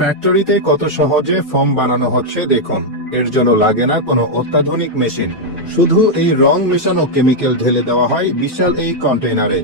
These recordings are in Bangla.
ফ্যাক্টরিতে কত সহজে ফোম বানানো হচ্ছে দেখুন। এর জন্য লাগে না কোনো অত্যাধুনিক মেশিন, শুধু এই রং মেশানো কেমিক্যাল ঢেলে দেওয়া হয় বিশাল এই কন্টেইনারে।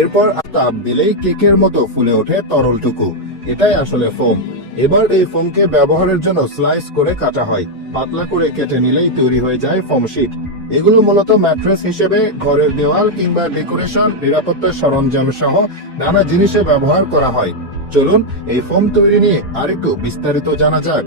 এরপর তাপ দিলেই কেকের মতো ফুলে ওঠে তরলটুকু। এটাই আসলে ফোম। এবার এই ফোমকে ব্যবহারের জন্য স্লাইস করে কাটা হয়। পাতলা করে কেটে নিলেই তৈরি হয়ে যায় ফোম শিট। এগুলো মূলত ম্যাট্রেস হিসেবে, ঘরের দেওয়াল কিংবা ডেকোরেশন, নিরাপত্তা সরঞ্জাম সহ নানা জিনিসে ব্যবহার করা হয়। চলুন এই ফোম তৈরি নিয়ে আরেকটু বিস্তারিত জানা যাক।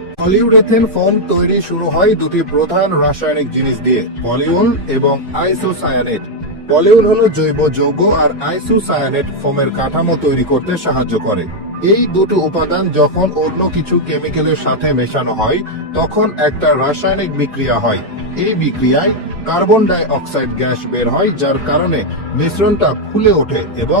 পলিউরেথেন ফোম তৈরি শুরু হয় দুটি প্রধান রাসায়নিক জিনিস দিয়ে, পলিউল এবং আইসোসায়ানেট। পলিউল হলো জৈব যৌগ আর আইসোসায়ানেট ফোমের কাঠামো তৈরি করতে সাহায্য করে। এই দুটো উপাদান যখন অন্য কিছু কেমিক্যালের সাথে মেশানো হয় তখন একটা রাসায়নিক বিক্রিয়া হয়। এই বিক্রিয়ায় কার্বন ডাই অক্সাইড গ্যাস বের হয়, যার কারণে মিশ্রণটা ফুলে ওঠে এবং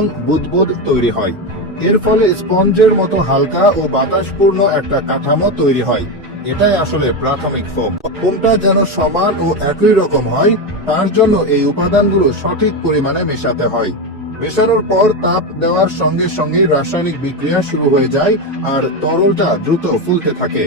বুদবুদ তৈরি হয়। এর ফলে স্পঞ্জের মতো হালকা ও বাতাসপূর্ণ একটা কাঠামো তৈরি হয়। এটাই আসলে প্রাথমিক ফোম। ফোমটা যেন সমান ও একই রকম হয়, তার জন্য এই উপাদানগুলো সঠিক পরিমাণে মেশাতে হয়। মেশানোর পর তাপ দেওয়ার সঙ্গে সঙ্গে রাসায়নিক বিক্রিয়া শুরু হয়ে যায় আর তরলটা দ্রুত ফুলতে থাকে।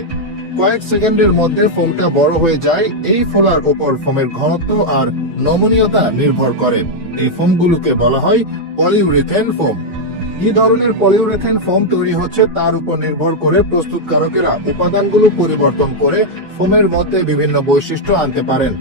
কয়েক সেকেন্ডের মধ্যে ফোমটা বড় হয়ে যায়। এই ফোলার উপর ফোমের ঘনত্ব আর নমনীয়তা নির্ভর করে। এই ফোমগুলোকে বলা হয় পলিউরেথেন ফোম। কি ধরনের পলিউরেথেন ফোম তৈরি হচ্ছে তার উপর নির্ভর করে প্রস্তুতকারকেরা উপাদানগুলো পরিবর্তন করে ফোমের মধ্যে বিভিন্ন বৈশিষ্ট্য আনতে পারেন।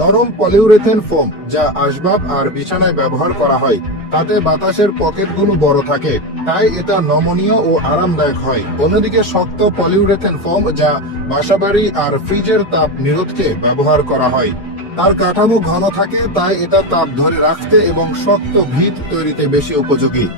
নরম পলিউরেথেন ফোম, যা আসবাব আর বিছানায় ব্যবহার করা হয়, তাতে বাতাসের পকেটগুলো বড় থাকে, তাই এটা নমনীয় ও আরামদায়ক হয়। অন্যদিকে শক্ত পলিউরেথেন ফোম, যা বাসাবাড়ি আর ফ্রিজের তাপ নিরোধকে ব্যবহার করা হয়, তার কাঠামো ঘন থাকে, তাই এটা তাপ ধরে রাখতে এবং শক্ত ভিত তৈরিতে বেশি উপযোগী।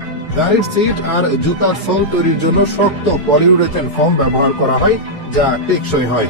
গাড়ির সিট আর জুতার সোল তৈরির জন্য শক্ত পলিউরেথেন ফোম ব্যবহার করা হয়, যা টেকসই হয়।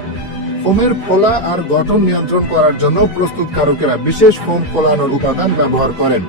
ফোমের ফোলা আর গঠন নিয়ন্ত্রণ করার জন্য প্রস্তুতকারকেরা বিশেষ ফোম ফোলানোর উপাদান ব্যবহার করেন।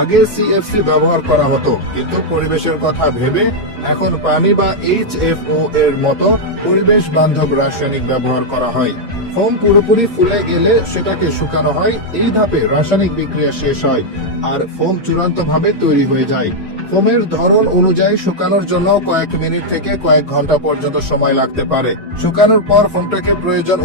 আগে সিএফসি ব্যবহার করা হতো, কিন্তু পরিবেশের কথা ভেবে এখন পানি বা HFO এর মতো পরিবেশ বান্ধব রাসায়নিক ব্যবহার করা হয়। ফোম পুরোপুরি ফুলে গেলে সেটাকে শুকানো হয়। এই ধাপে রাসায়নিক বিক্রিয়া শেষ হয় আর ফোম চূড়ান্তভাবে তৈরি হয়ে যায়। ফোমের ধরন অনুযায়ী শুকানোর জন্য কয়েক মিনিট থেকে কয়েক ঘন্টা পর্যন্ত সময় লাগতে পারে। শুকানোর পর ফোমটাকে প্রয়োজন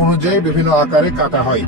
অনুযায়ী বিভিন্ন আকারে কাটা হয়।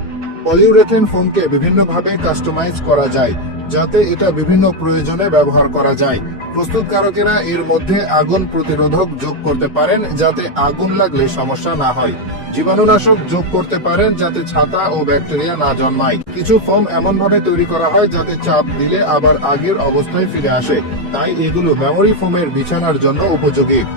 পলিউরেথেন ফোমকে বিভিন্নভাবে কাস্টমাইজ করা যায়, যাতে এটা বিভিন্ন প্রয়োজনে ব্যবহার করা যায়। প্রস্তুতকারকেরা এর মধ্যে আগুন প্রতিরোধক যোগ করতে পারেন, যাতে আগুন লাগলে সমস্যা না হয়। জীবাণুনাশক যোগ করতে পারেন, যাতে ছাতা ও ব্যাকটেরিয়া না জন্মায়। কিছু ফোম এমন ভাবে তৈরি করা হয় যাতে চাপ দিলে আবার আগের অবস্থায় ফিরে আসে, তাই এগুলো মেমোরি ফোমের বিছানার জন্য উপযোগী।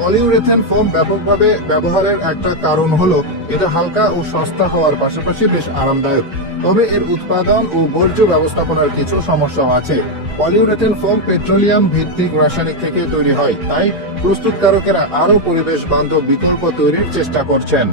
পলিউরেথেন ফোম ব্যাপকভাবে ব্যবহারের একটা কারণ হলো এটা হালকা ও সস্তা হওয়ার পাশাপাশি বেশ আরামদায়ক। তবে এর উৎপাদন ও বর্জ্য ব্যবস্থাপনার কিছু সমস্যা আছে। পলিউরেথেন ফোম পেট্রোলিয়াম ভিত্তিক রাসায়নিক থেকে তৈরি হয়, তাই প্রস্তুতকারকেরা আরো পরিবেশ বান্ধব বিকল্প তৈরির চেষ্টা করছেন।